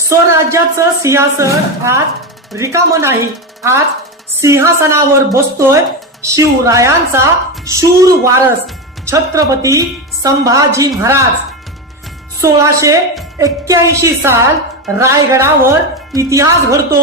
स्वराज्याचं सिंहासन आज रिकामं नाही. आज सिंहासनावर बसतोय शिवरायांचा शूर वारस छत्रपती संभाजी महाराज. 1681 साल रायगडावर इतिहास घडतो.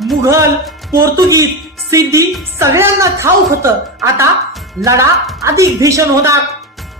मुघल, पोर्तुगीज, सिद्धी सगळ्यांना ठाऊक होतं आता लढा अधिक भीषण होता.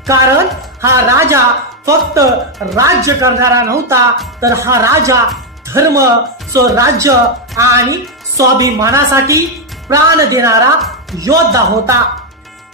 कारण हा राजा फक्त राज्य करणारा नव्हता, तर हा राजा धर्म, स्वराज्य आणि स्वाभिमानासाठी प्राण देणारा योद्धा होता.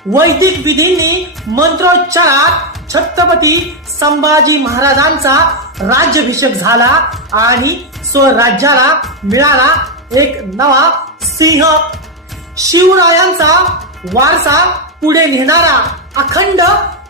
वैदिक विधींनी मंत्रोच्चारात छत्रपती संभाजी महाराजांचा राज्याभिषेक झाला आणि स्वराज्याला मिळाला एक नवा सिंह. शिवरायांचा वारसा पुढे नेणारा अखंड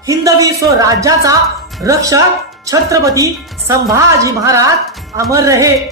हिंदवी स्वराज्याचा रक्षक छत्रपती संभाजी महाराज अमर रहे.